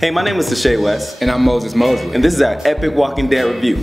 Hey, my name is Tashay West. And I'm Moses Mosley. And this is our epic Walking Dead review.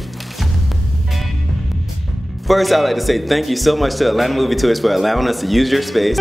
First, I'd like to say thank you so much to Atlanta Movie Tours for allowing us to use your space.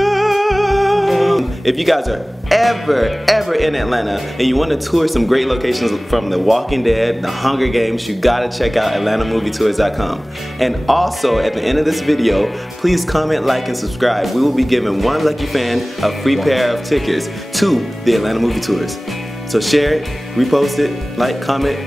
If you guys are ever in Atlanta and you want to tour some great locations from The Walking Dead, The Hunger Games, you gotta check out AtlantaMovieTours.com. And also, at the end of this video, please comment, like, and subscribe. We will be giving one lucky fan a free pair of tickets to the Atlanta Movie Tours. So share it, repost it, like, comment.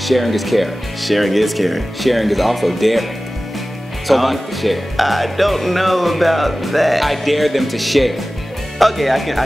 Sharing is caring. Sharing is caring. Sharing is also daring. So like to share. I don't know about that. I dare them to share. Okay, I can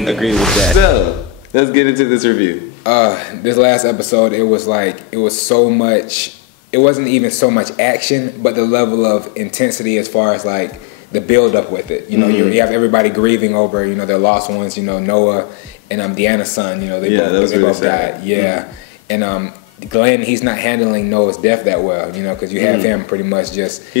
agree with that. So, let's get into this review. This last episode, it was so much, it wasn't even so much action, but the level of intensity as far as like the build up with it. You know, you have everybody grieving over, you know, their lost ones, you know, Noah and Deanna's son, you know, they both died. Yeah. And Glenn, he's not handling Noah's death that well, you know, because you have him pretty much just... He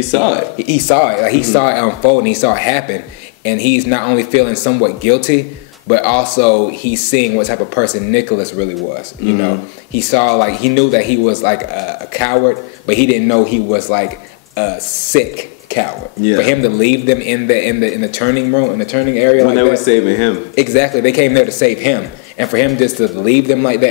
saw it. He saw it. Like, he saw it unfold and he saw it happen. And he's not only feeling somewhat guilty, but also he's seeing what type of person Nicholas really was, you know. He saw, like, he knew that he was, like, a coward, but he didn't know he was, like, a sick coward. Yeah. For him to leave them in the turning room, in the turning area when they were saving him. Exactly. They came there to save him. And for him just to leave them like that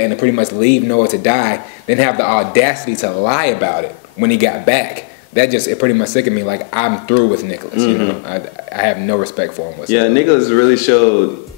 and to pretty much leave Noah to die, then have the audacity to lie about it when he got back, it pretty much sickened me. Like, I'm through with Nicholas, you know. I have no respect for him whatsoever. Yeah, Nicholas really showed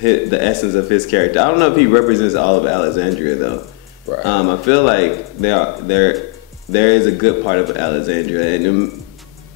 the essence of his character. I don't know if he represents all of Alexandria, though. Right. I feel like there is a good part of Alexandria, and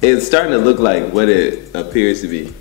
it's starting to look like what it appears to be.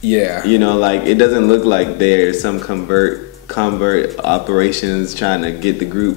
Yeah. You know, like, it doesn't look like there's some convert operations trying to get the group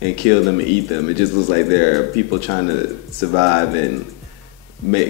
and kill them and eat them. It just looks like there are people trying to survive and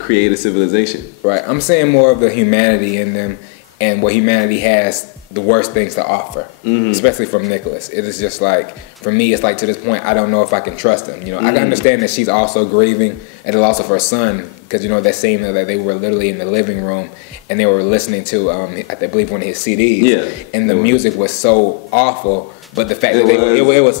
create a civilization. Right. I'm saying more of the humanity in them and what humanity has the worst things to offer, especially from Nicholas. It is just like, for me, it's like to this point, I don't know if I can trust him. You know, I can understand that she's also grieving at the loss of her son, because, you know, that scene that they were literally in the living room and they were listening to, I believe, one of his CDs. Yeah. And the music was so awful, but the fact that it was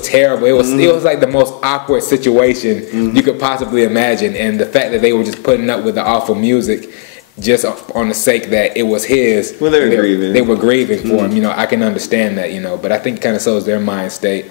terrible. It was like the most awkward situation you could possibly imagine. And the fact that they were just putting up with the awful music just on the sake that it was his. Well, they were grieving. They were grieving for him. You know, I can understand that, you know, but I think it kind of shows their mind state.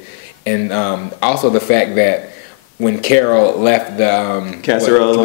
And also the fact that when Carol left the casserole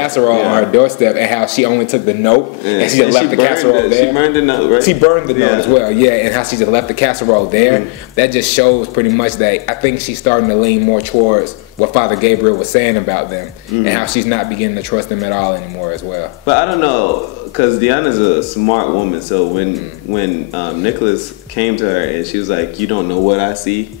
on her doorstep, and how she only took the note and she just left the casserole there. She burned the note, right? She burned the note as well, yeah, and how she just left the casserole there. That just shows pretty much that I think she's starting to lean more towards what Father Gabriel was saying about them, and how she's not beginning to trust them at all anymore as well. But I don't know, because Deanna's a smart woman, so when Nicholas came to her and she was like, "You don't know what I see,"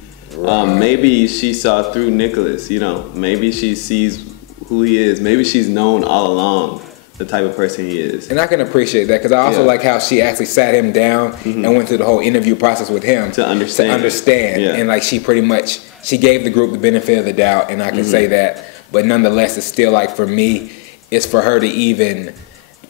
maybe she saw through Nicholas, you know. Maybe she sees who he is. Maybe she's known all along the type of person he is. And I can appreciate that, because I also like how she actually sat him down and went through the whole interview process with him to understand. Yeah. And like she gave the group the benefit of the doubt, and I can say that. But nonetheless, it's still like, for me, it's for her to even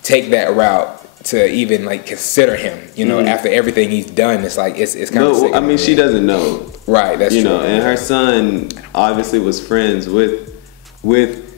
take that route, to even like consider him, you know, after everything he's done. It's like it's kind of sick. I mean, she doesn't know, right? That's true. You know, and her son obviously was friends with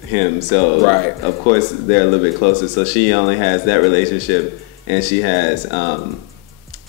him, so of course they're a little bit closer. So she only has that relationship, and she has,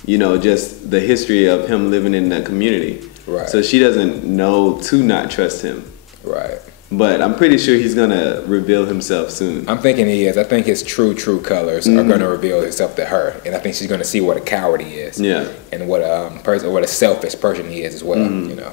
you know, just the history of him living in that community. Right. So she doesn't know to not trust him. Right. But I'm pretty sure he's gonna reveal himself soon. I'm thinking he is. I think his true colors are gonna reveal himself to her, and I think she's gonna see what a coward he is. Yeah. And what a selfish person he is as well. You know.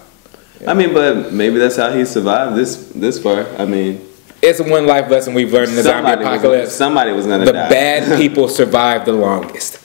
Yeah. I mean, but maybe that's how he survived this far. I mean, it's one life lesson we've learned in the zombie apocalypse. Somebody was gonna die. The bad people survive the longest.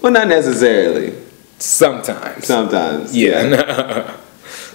Well, not necessarily. Sometimes. Sometimes. Yeah.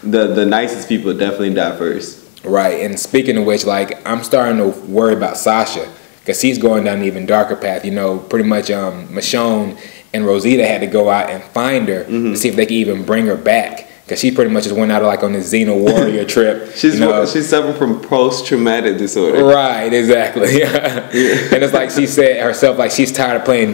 The nicest people definitely die first. Right, and speaking of which, like, I'm starting to worry about Sasha, because she's going down an even darker path. You know, pretty much Michonne and Rosita had to go out and find her to see if they could even bring her back because she pretty much just went out like on this Xena warrior trip. She's suffering from post-traumatic disorder. Right, exactly. And it's like she said herself, like she's tired of playing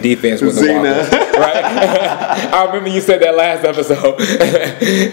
defense with the Walkers. Right? I remember you said that last episode.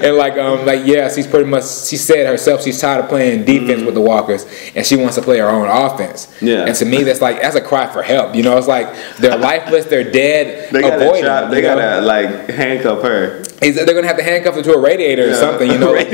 And she's pretty much, she said herself she's tired of playing defense with the Walkers, and she wants to play her own offense. Yeah. And to me, that's a cry for help. You know, it's like they're lifeless, they're dead. They gotta like handcuff her. They're gonna have to handcuff her to a radiator or something, you know, right?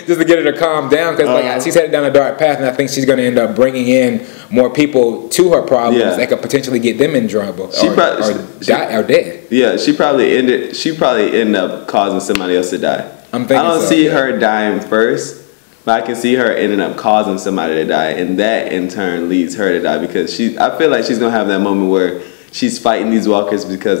Just to get her to calm down, because she's headed down a dark path, and I think she's gonna end up bringing in more people to her problems that could potentially get them in trouble or dead. Yeah, she probably end up causing somebody else to die. I don't see her dying first, but I can see her ending up causing somebody to die, and that in turn leads her to die, because I feel like she's gonna have that moment where she's fighting these walkers because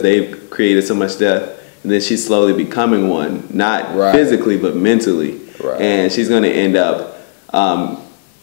they've created so much death. And then she's slowly becoming one, not physically, but mentally. Right. And she's going to end up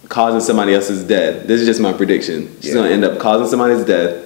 causing somebody else's death. This is just my prediction. She's going to end up causing somebody's death.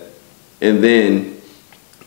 And then,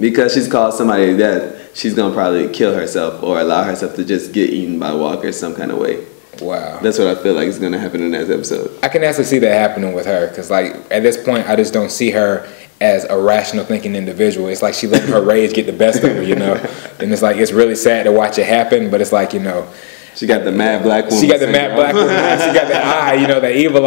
because she's caused somebody's death, she's going to probably kill herself or allow herself to just get eaten by walkers some kind of way. Wow. That's what I feel like is going to happen in the next episode. I can actually see that happening with her, because at this point, I just don't see her as a rational thinking individual. It's like she letting her rage get the best of her, you know. And it's like, it's really sad to watch it happen, but it's like, you know, she got the mad black woman. She got the mad black woman. She got that eye, you know, that evil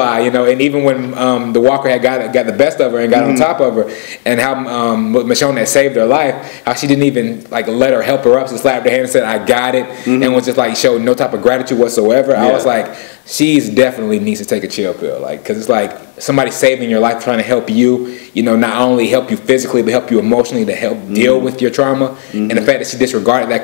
eye, you know. And even when the walker had got the best of her and got on top of her, and how Michone had saved her life, how she didn't even like let her help her up. She slapped her hand and said, "I got it," and was just like showed no type of gratitude whatsoever. I was like, she's definitely needs to take a chill pill, like, because it's like somebody saving your life, trying to help you, you know, not only help you physically but help you emotionally, to help deal with your trauma. And the fact that she disregarded that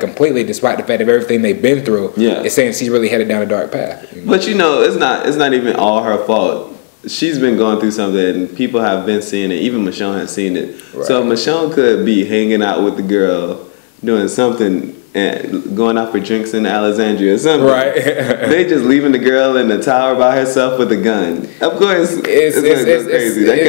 completely, despite the fact of everything they've been through, it's saying she's really headed down a dark path. You know? But you know, it's not even all her fault. She's been going through something, and people have been seeing it. Even Michone has seen it. Right. So Michone could be hanging out with the girl, doing something, and going out for drinks in Alexandria or something. Right. They just leaving the girl in the tower by herself with a gun. Of course, it's crazy. That can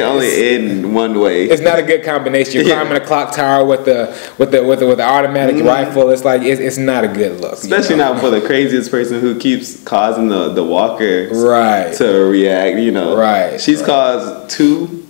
only end one way. It's not a good combination. You're climbing a clock tower with the automatic rifle. It's like it's not a good look. Especially not for the craziest person who keeps causing the walker to react. You know. Right. She's caused 2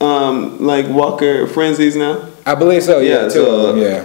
walker frenzies now. I believe so. Yeah.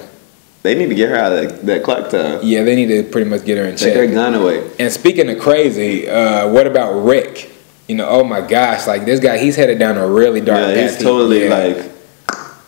They need to get her out of that clock tower. Yeah, they need to pretty much get her in check. Take her gun away. And speaking of crazy, what about Rick? You know, oh my gosh, like this guy, he's headed down a really dark path. He's totally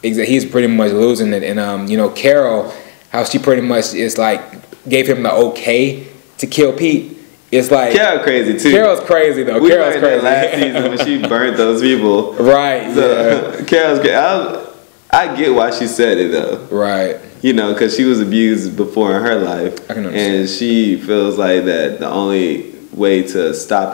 he's pretty much losing it. And you know, Carol, how she pretty much is like gave him the okay to kill Pete. It's like Carol crazy too. Carol's crazy though. We Carol's crazy. Last season when she burnt those people. Right. So, Carol's crazy. I get why she said it though. Right. You know, because she was abused before in her life. I can understand. And she feels like that the only way to stop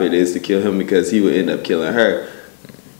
it is to kill him, because he would end up killing her.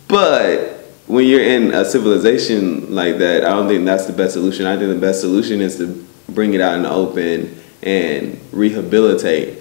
But when you're in a civilization like that, I don't think that's the best solution. I think the best solution is to bring it out in the open and rehabilitate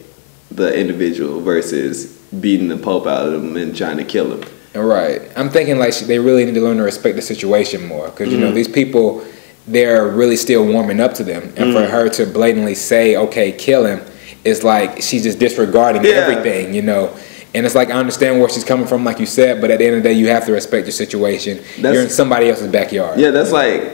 the individual versus beating the Pope out of him and trying to kill him. Right. I'm thinking like they really need to learn to respect the situation more, because you know, these people, they're really still warming up to them, and for her to blatantly say, okay, kill him, is like she's just disregarding everything, you know. And it's like, I understand where she's coming from, like you said, but at the end of the day, you have to respect your situation. You're in somebody else's backyard. Yeah, that's like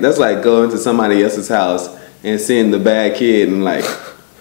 going to somebody else's house and seeing the bad kid and like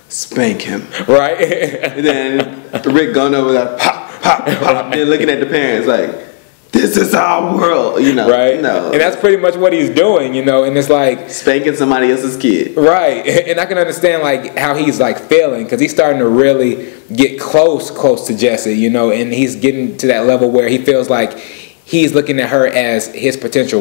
spank him. Right. And then Rick going over there, pop, pop, pop, and looking at the parents like, this is our world, you know. Right. No. And that's pretty much what he's doing, you know. And it's like spanking somebody else's kid. Right. And I can understand like how he's like failing, because he's starting to really get close to Jesse, you know, and he's getting to that level where he feels like he's looking at her as his potential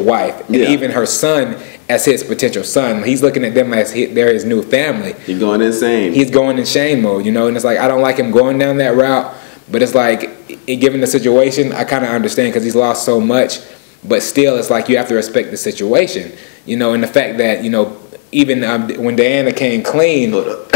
wife, and even her son as his potential son. He's looking at them as they're his new family. He's going insane. He's going insane mode, you know. And it's like, I don't like him going down that route. But it's like, given the situation, I kind of understand, because he's lost so much. But still, it's like you have to respect the situation, you know, and the fact that, you know, even when Diana came clean. Hold up.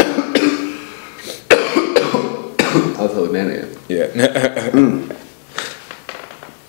I was holding that in. Yeah.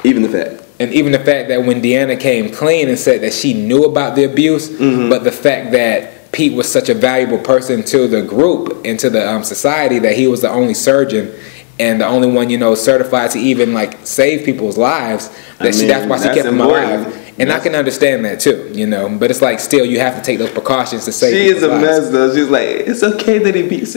Even the fact. And even the fact that when Deanna came clean and said that she knew about the abuse, but the fact that Pete was such a valuable person to the group and to the society that he was the only surgeon and the only one, you know, certified to even like save people's lives. That's why she kept him alive. And I can understand that too, you know. But it's like still you have to take those precautions to save. She is a mess though. She's like, it's okay that he beats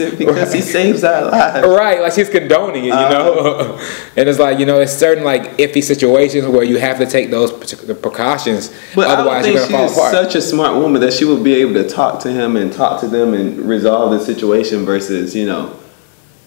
it because he saves our lives. Right, like she's condoning it, you know. And it's like, you know, it's certain like iffy situations where you have to take those particular precautions. But otherwise you're gonna fall apart. She's such a smart woman that she would be able to talk to him and talk to them and resolve the situation versus, you know,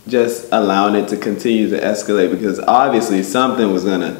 just allowing it to continue to escalate because obviously something was gonna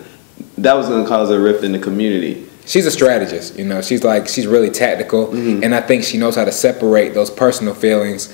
cause a rift in the community. She's a strategist, you know. She's really tactical, and I think she knows how to separate those personal feelings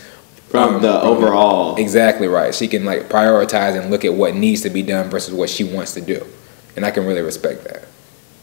from the overall. Exactly right. She can like prioritize and look at what needs to be done versus what she wants to do, and I can really respect that.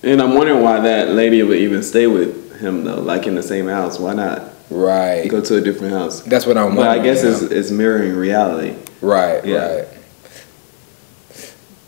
And I'm wondering why that lady would even stay with him though, like in the same house. Why not? Right. Go to a different house. That's what I'm wondering. But I guess it's mirroring reality. Right. Yeah. Right.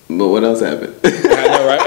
But what else happened? I know, right?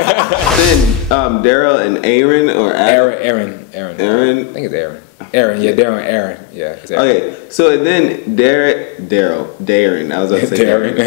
Then Daryl and Aaron or Aaron. Aaron. I think it's Aaron. Aaron, yeah, Daryl and Aaron. Yeah, it's Aaron. Okay, so then Darren, I was about to say Darren.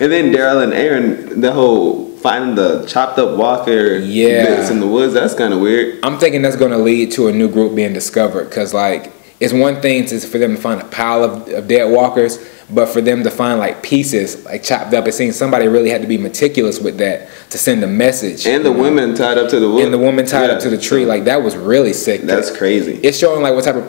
And then Daryl and Aaron, the whole finding the chopped up walker bits in the woods, that's kind of weird. I'm thinking that's going to lead to a new group being discovered because, like, it's one thing for them to find a pile of dead walkers, but for them to find like pieces like chopped up, it seems somebody really had to be meticulous with that to send a message. And the women tied up to the wood. And the woman tied up to the tree, like that was really sick. That's crazy. It's showing like what type of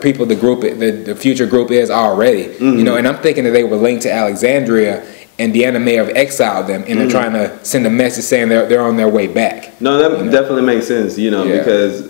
people the future group is already. You know, and I'm thinking that they were linked to Alexandria, and Deanna may have exiled them, and they're trying to send a message saying they're on their way back. No, that definitely makes sense. You know, because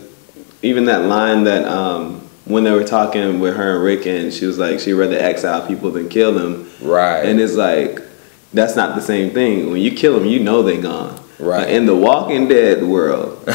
even that line that when they were talking with her and Rick, and she was like, she'd rather exile people than kill them. Right. And it's like, that's not the same thing. When you kill them, you know they're gone. Right. In the Walking Dead world,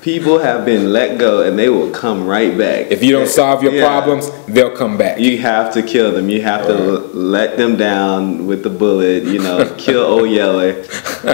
people have been let go and they will come right back. If you don't solve your problems, they'll come back. You have to kill them. You have to let them down with the bullet, you know, kill Old Yeller,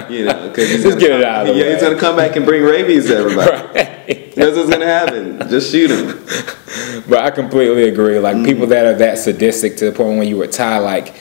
you know. Just get it out of the way. He's going to come back and bring rabies to everybody. Right. That's what's going to happen. Just shoot him. But I completely agree. Like, people that are that sadistic to the point when you would tie, like,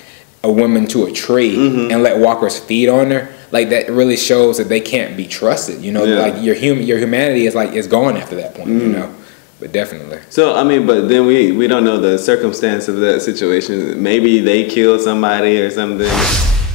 a woman to a tree and let walkers feed on her, like that really shows that they can't be trusted. You know, like your humanity is gone after that point. You know, but definitely. So I mean, but then we don't know the circumstance of that situation. Maybe they killed somebody or something.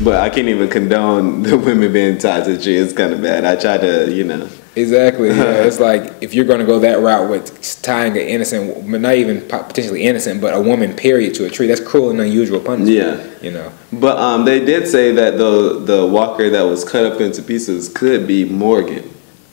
But I can't even condone the women being tied to the tree. It's kind of bad. I try to, you know. Exactly. Yeah. It's like if you're going to go that route with tying an innocent, but not even potentially innocent, but a woman, period, to a tree, that's cruel and unusual punishment. Yeah. You know. But they did say that the walker that was cut up into pieces could be Morgan.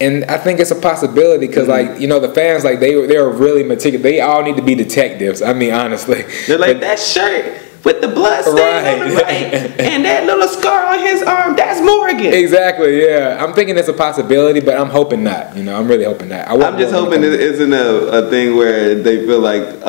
And I think it's a possibility because, like, you know, the fans, like, they're really meticulous. They all need to be detectives. I mean, honestly. They're like, that shirt with the blood stain on the right and that little scar on his arm, that's Morgan. Exactly, yeah. I'm thinking it's a possibility, but I'm hoping not. You know, I'm really hoping not. I'm just hoping it isn't a thing where they feel like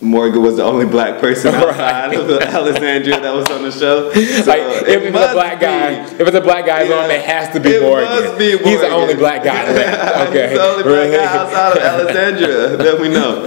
Morgan was the only black person outside of Alexandria that was on the show. So like, if it's a black guy, on, it has to be Morgan. Must be Morgan. He's the only black guy left. Okay. He's the only black guy outside of Alexandria that we know.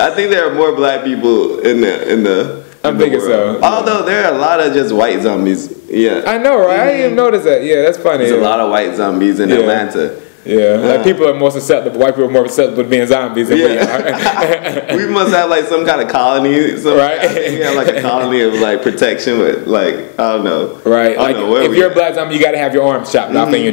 I think there are more black people in the I'm thinking so. Although there are a lot of just white zombies. Yeah. I know, right? I didn't even notice that. Yeah, that's funny. There's a lot of white zombies in Atlanta. Yeah, like people are more susceptible. White people are more susceptible to being zombies than we are. We must have like some kind of colony, right? I think we have like a colony of like protection, but like I don't know, right? Like if you're a black zombie, you got to have your arms chopped off in your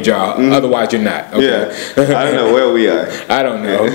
jaw. Otherwise, you're not. Okay. Yeah, I don't know where we are. I don't know.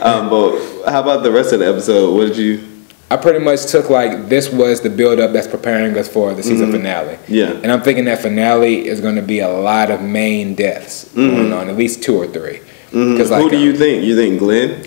But how about the rest of the episode? What did you? I pretty much took like this was the build up that's preparing us for the season finale. Yeah. And I'm thinking that finale is going to be a lot of main deaths going on, at least 2 or 3. Like, who do you think? You think Glenn?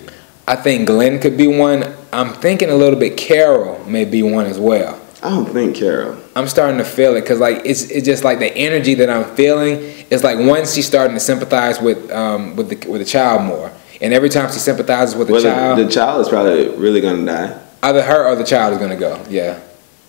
I think Glenn could be one. I'm thinking a little bit Carol may be one as well. I don't think Carol. I'm starting to feel it because like it's just like the energy that I'm feeling is like once she's starting to sympathize with the child more, and every time she sympathizes with the child, the child is probably really going to die. Either her or the child is gonna go. Yeah.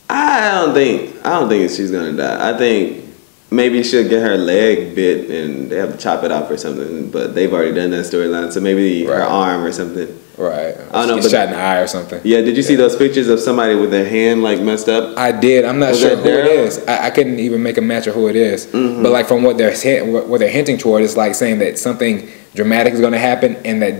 I don't think she's gonna die. I think maybe she'll get her leg bit and they have to chop it off or something. But they've already done that storyline, so maybe her arm or something. Right. I don't know, Get shot in the eye or something. Yeah, did you see those pictures of somebody with their hand like messed up? I did. I'm not sure that who it Daryl? is. I couldn't even make a match of who it is. But like from what they're hinting toward, it's like saying that something dramatic is going to happen, and that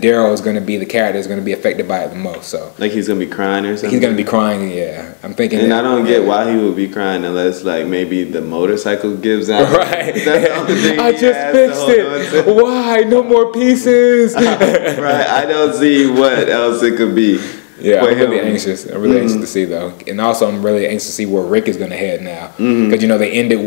Daryl is going to be the character that's going to be affected by it the most. So Like he's gonna be crying or something? he's going to be crying. Yeah, I'm thinking. And that, I don't get why he would be crying unless like maybe the motorcycle gives out. Right. That's the only thing I he just has to fixed hold on it. to. Why? No more pieces. Right. I don't see what else it could be. Yeah, for I'm really him. anxious. I'm really anxious to see though, and also I'm really anxious to see where Rick is going to head now, because you know they ended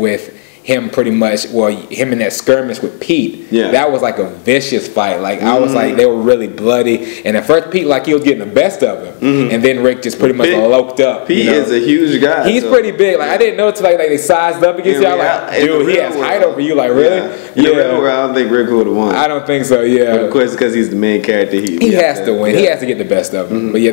with him pretty much, well, him in that skirmish with Pete. Yeah. That was like a vicious fight. Like I was like, they were really bloody, and at first Pete like he was getting the best of him, and then Rick just pretty much loped up. Pete is a huge guy. He's pretty big. Like I didn't know until like they sized up against y'all. Like, dude, he has height over you. Like really? In the real world, I don't think Rick would have won. I don't think so. Yeah. But of course, because he's the main character, he has to win. Yeah. He has to get the best of him. But yeah,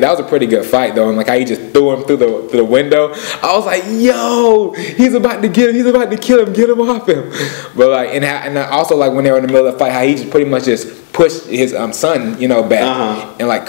that was a pretty good fight though. And like how he just threw him through the window. I was like, yo, he's about to get him. He's about to kill him. Get him off him. But like, and also like when they were in the middle of the fight, how he just pretty much just pushed his son, you know, back and like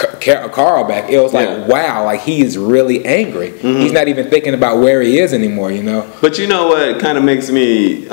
Carl back. It was like, wow, like he is really angry. He's not even thinking about where he is anymore, you know. But you know what kind of makes me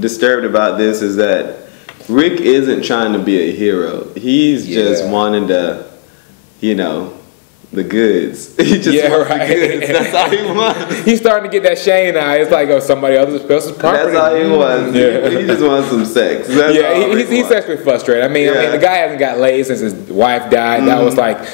disturbed about this is that Rick isn't trying to be a hero. He's just wanting to, you know, the goods. He just wants the goods. That's all he wants. He's starting to get that Shane eye. It's like, oh, somebody else's property. That's all he wants. Yeah. He just wants some sex. That's all he's sexually frustrated. I mean, the guy hasn't got laid since his wife died. That was like,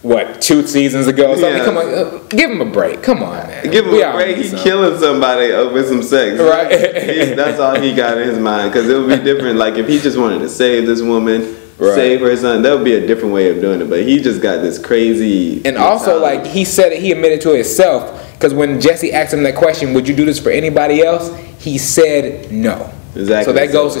what, 2 seasons ago? So I mean, come on, give him a break. Come on, man. Give him a break. He's killing somebody over some sex. Right. That's all he got in his mind. Because it would be different. Like if he just wanted to save this woman, save her son, that would be a different way of doing it. But he just got this crazy. And also, like he said it, he admitted to it himself. Because when Jesse asked him that question, would you do this for anybody else? He said no. Exactly. So that goes to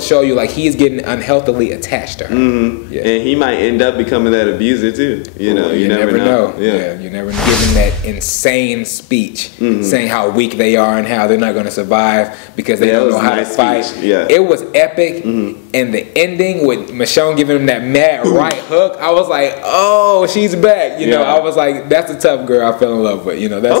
show you, like, he is getting unhealthily attached to her. Yeah. And he might end up becoming that abuser too. You know, you never know. Yeah, you never know. Giving that insane speech, saying how weak they are and how they're not going to survive because they don't know how to fight. Yeah. It was epic. And the ending with Michonne giving him that mad right hook, I was like, oh, she's back. You know, I was like, that's a tough girl I fell in love with. You know, that's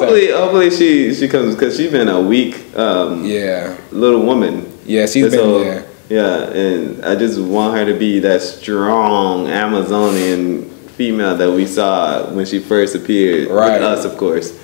hopefully she comes, because she's been a weak little woman. Yeah, she's been and I just want her to be that strong Amazonian female that we saw when she first appeared with us, of course.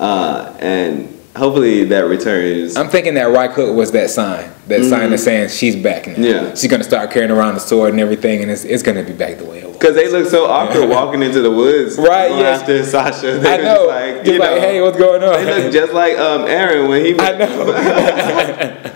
And hopefully that returns. I'm thinking that right hook was that sign. That sign that's saying she's back now. Yeah. She's going to start carrying around the sword and everything, and it's going to be back the way it was. Because they look so awkward walking into the woods after Sasha. I know. Just like, hey, what's going on? They look just like Aaron when he met,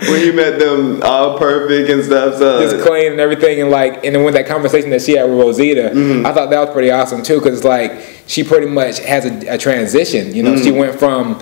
when he met them all perfect and stuff. So just clean and everything, and like, and then with that conversation that she had with Rosita, I thought that was pretty awesome too, because like she pretty much has a transition. You know, she went from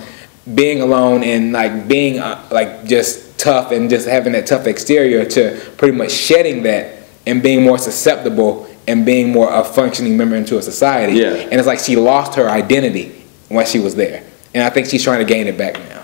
being alone and like being like just tough and just having that tough exterior to pretty much shedding that and being more susceptible and being more a functioning member into a society. And it's like she lost her identity when she was there, and I think she's trying to gain it back now.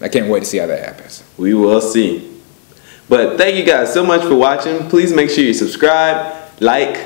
I can't wait to see how that happens. We will see. But thank you guys so much for watching. Please make sure you subscribe, like,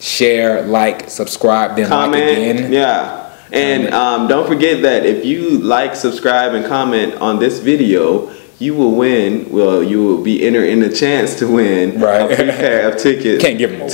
share, subscribe, then comment, like again. And don't forget that if you like, subscribe, and comment on this video, you will win. Well, you will be entered in the chance to win a free pair of tickets. Can't give them away.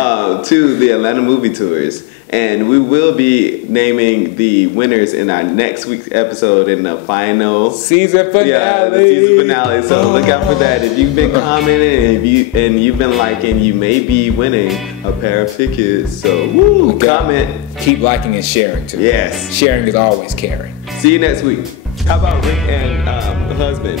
To the Atlanta movie tours. And we will be naming the winners in our next week's episode in the final season finale. Yeah, the season finale. So look out for that. If you've been commenting and you've been liking, you may be winning a pair of tickets. So comment. Keep liking and sharing too. Yes. Sharing is always caring. See you next week. How about Rick and the husband?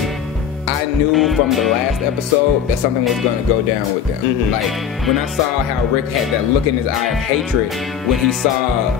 I knew from the last episode that something was going to go down with them. Like when I saw how Rick had that look in his eye of hatred when he saw